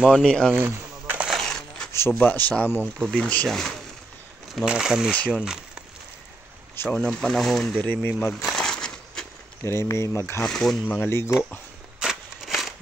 Mao ni ang suba sa among probinsya, mga kamisyon. Sa unang panahon diri mi maghapon mga ligo,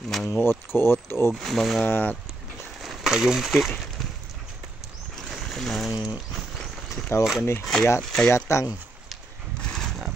manguot-kuot og mga kayumpi kanang tawag ani kayatang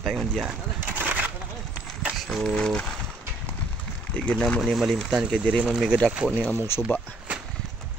payon diyan. So tigin na mo ni malimtan kay diri man migadako ni among suba.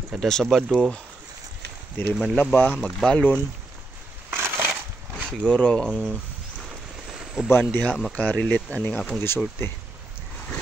Kada Sabado diri man laba magbalon. Siguro ang uban diha makarelate aning akong gisulti.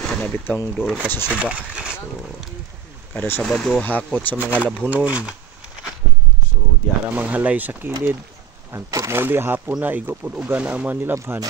Kana bitong duol ka sa suba. So kada Sabado hakot sa mga labhunon. So diara manghalay sa kilid. Antot mauli hapon na igo pud uga na man nilabhan.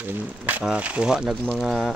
Nakakuha nag mga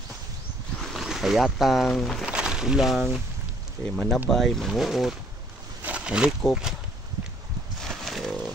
kayatang, ulang, manabay, manguot, manikop. So,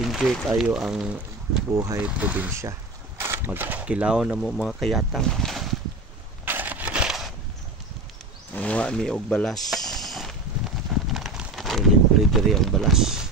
enjoy kayo ang buhay probinsya. Magkilaw na mo mga kayatang. Manguha mi og balas. Libre diri ang balas.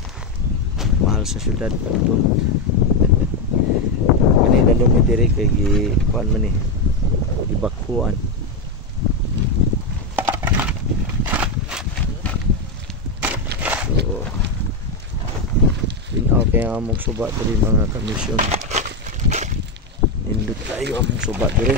Mahal sa syudad pagtun. Lalo mi diri kay kuan man ni gibakuan. So tinaw kay among suba diri mga kamisyon. Indot tayo among suba diri.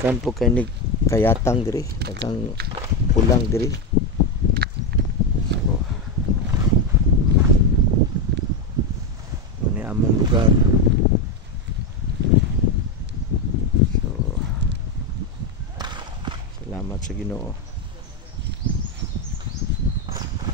Akan po kay ni kayatang diri, daghang ulang diri. So ini among lugar. Salamat sa Ginoo.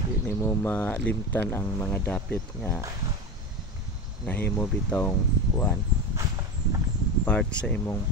Di mo malimtan ang mga dapit nga nahimo bitawng kuan part sa imong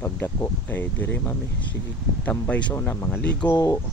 pagdako kay diri mami sige tambay sa una mga ligo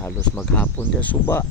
halos maghapon dia suba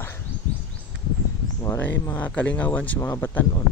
waray mga kalingawan sa mga batanon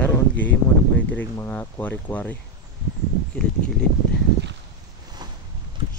karon gihimo na pwede diri mga kwari-kwari kilid-kilid.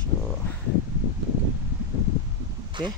So okay,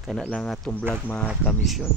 kana lang atong vlog mga kamisyon.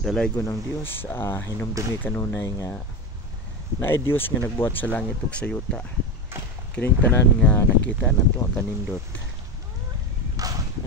Dalay ko ng Dios, hinumdumi kanunay nga naay Dios nga nagbuhat sa langit ug sa yuta. Kining tanan nga nakita nato ang kanindot.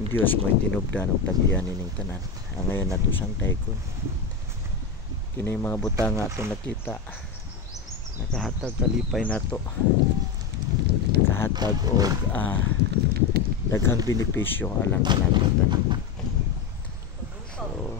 Ang Dios mo tinubdan og tagiyan ning tanan. Ngayon nato sang taykon. Kining mga butang nga atong nakita nakahatag kalipay nato, nakahatag og daghang benepisyo alang kanato tanan. So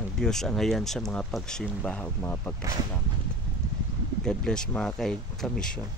ang Dios angayan sa mga pagsimba ug mga pagpasalamat. God bless mga kay kamisyon.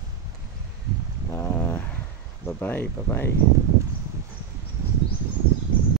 Bye bye.